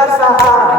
کا سہارا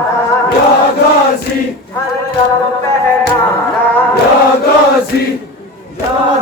یا غازی ہر لب پہنانا یا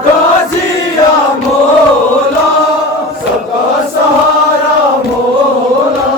غازی یا مولا سب کا سہارا مولا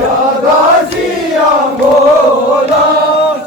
یا غازی یا مولا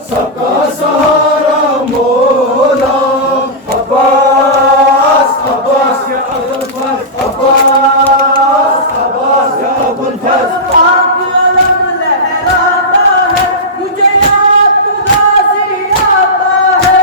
سب کا سہارا مولا عباس عباس یا ابوالفضل عباس یا ابوالفضل پاک علم لہراتا ہے مجھے یاد تو غازی آتا ہے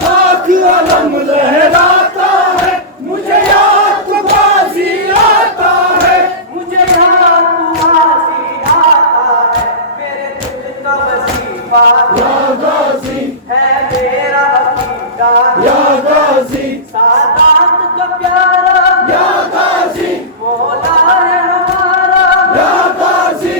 پاک علم لہراتا ہے مجھے یاد تو غازی آتا ہے مجھے یاد تو غازی آتا ہے میرے دل کا وظیفہ یا غازی ہے میرا عقیدہ یا غازی سادات کا پیارا یا غازی مولا ہے ہمارا یا غازی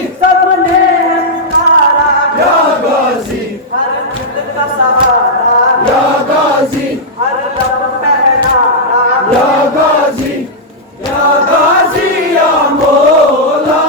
سب نے پکارا یا غازی ہر دل کا سہارا یا غازی ہر لب پہنانا یا غازی یا مولا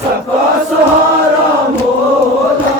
سب کا سہارا مولا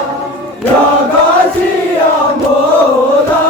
یا غازی یا مولا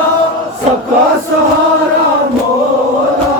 سب کا سہارا مولا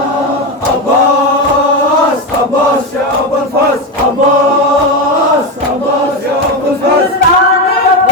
عباس عباس یا ابوالفضل عباس عباس یا ابوالفضل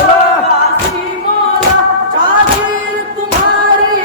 غازی مولا جاگیر تمہاری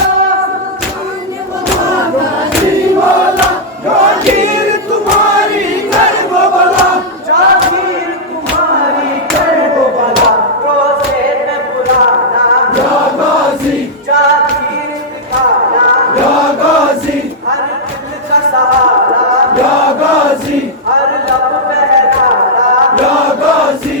غازی مولا جاگیر تمہاری کرب بلا جاگیر تمہاری کرب بلا روزے میں بلانا یا غازی جاگیر دکھانا یا غازی ہر دل کا سہارا یا غازی ہر لب پہنانا یا غازی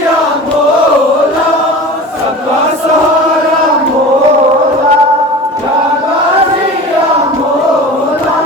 یا مولا سب کا سہارا مولا یا غازی یا مولا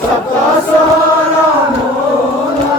سب کا سہارا مولا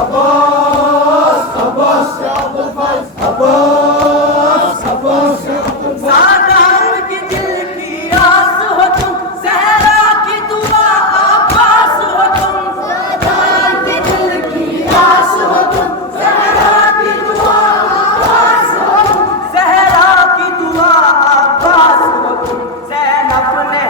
عباس عباس یا ابوالفضل عباس عباس یا ابوالفضل سادات کی دل کی آس ہو تم زہرا کی دعا عباس ہو تم سادات کی دل کی آس ہو تم زہرا کی دعا عباس ہو تم زہرا کی دعا عباس ہو تم زینب نے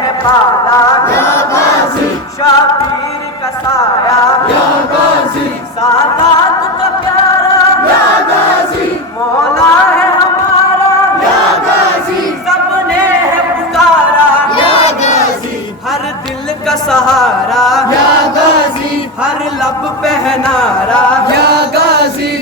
پالا یا غازی شبیر کا سایہ یا غازی سادات کا پیارا یا غازی مولا ہے ہمارا یا غازی سب نے ہے پکارا یا غازی ہر دل کا سہارا یا غازی ہر لب پہنارا یا غازی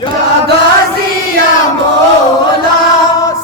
یا مولا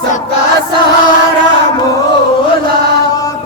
سب کا سہارا مولا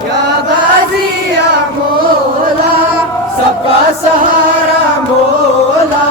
یا غازی یا مولا سب کا سہارا مولا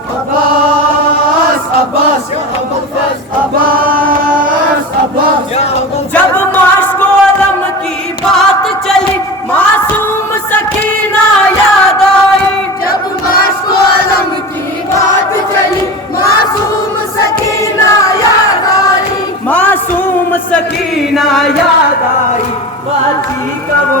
عباس عباس یا ابوالفضل عباس عباس یا ابوالفضل جب ماشک و علم کی بات چلی معصوم سکینہ یاد آئی جب ماشک و علم کی بات چلی معصوم سکینہ یاد آئی معصوم سکینہ یاد آئی غازی کا وہ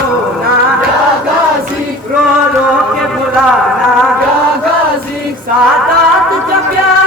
رونا یا غازی رو رو کے بلانا یا غازی سادات کا پیار